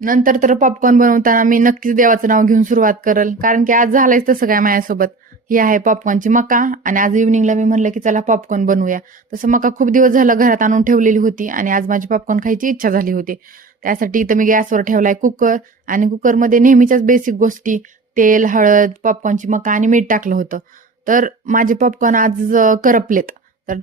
नंतर तर पॉपकॉर्न बनवताना मी नक्कीच देवाचं नाव घेऊन सुरुवात करल, कारण की आज झालंच तसं काय माझ्यासोबत. ही आहे पॉपकॉर्नची मका आणि आज इव्हनिंगला मी म्हणलं की चला पॉपकॉर्न बनवूया. तसं मका खूप दिवस झालं घरात आणून ठेवलेली होती आणि आज माझी पॉपकॉर्न खायची इच्छा झाली होती. त्यासाठी इथं मी गॅसवर ठेवलाय कुकर आणि कुकरमध्ये नेहमीच्याच बेसिक गोष्टी तेल, हळद, पॉपकॉर्नची मका आणि मीठ टाकलं होतं. तर माझे पॉपकॉर्न आज करपलेत. तर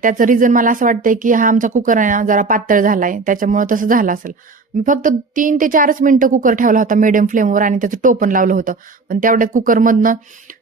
त्याचं रिझन मला असं वाटतंय की हा आमचा कुकर आहे ना जरा पातळ झालाय, त्याच्यामुळे तसं झालं असेल. मी फक्त 3 ते 4 मिनिटं कुकर ठेवला होता मिडियम फ्लेमवर आणि त्याचं टोपण लावलं होतं. पण तेवढ्यात कुकरमधनं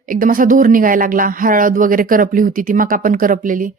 एकदम असा धूर निघायला लागला. हळद वगैरे करपली होती, ती मका पण करपलेली.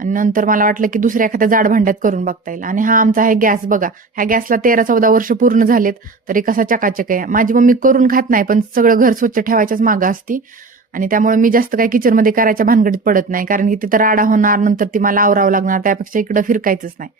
आणि नंतर मला वाटलं की दुसऱ्या एखाद्या जाड भांड्यात करून बघता येईल. आणि हा आमचा आहे गॅस बघा. ह्या गॅसला 13-14 वर्ष पूर्ण झालेत, तरी कसा चकाचक आहे. माझी मम्मी करून खात नाही, पण सगळं घर स्वच्छ ठेवायच्याच मागं असती. आणि त्यामुळे मी जास्त काही किचनमध्ये करायच्या भानगडीत पडत नाही, कारण की तिथं राडा होणार, नंतर ती मला आवरावं लागणार, त्यापेक्षा इकडं फिरकायचंच नाही.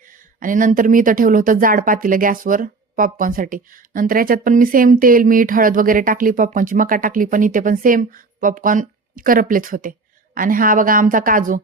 आणि नंतर मी इथं ठेवलं होतं जाड पातेलं गॅसवर पॉपकॉर्नसाठी. नंतर याच्यात पण मी सेम तेल, मीठ, हळद वगैरे टाकली, पॉपकॉर्नची मका टाकली, पण इथे पण सेम पॉपकॉर्न करपलेच होते. आणि हा बघा आमचा काजू.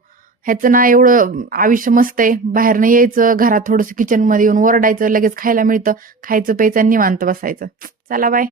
ह्याचं ना एवढं आयुष्य मस्त आहे. बाहेरनं यायचं, घरात थोडंसं किचनमध्ये येऊन ओरडायचं, लगेच खायला मिळतं. खायचं, प्यायचं आणि निवांत बसायचं. चला बाय.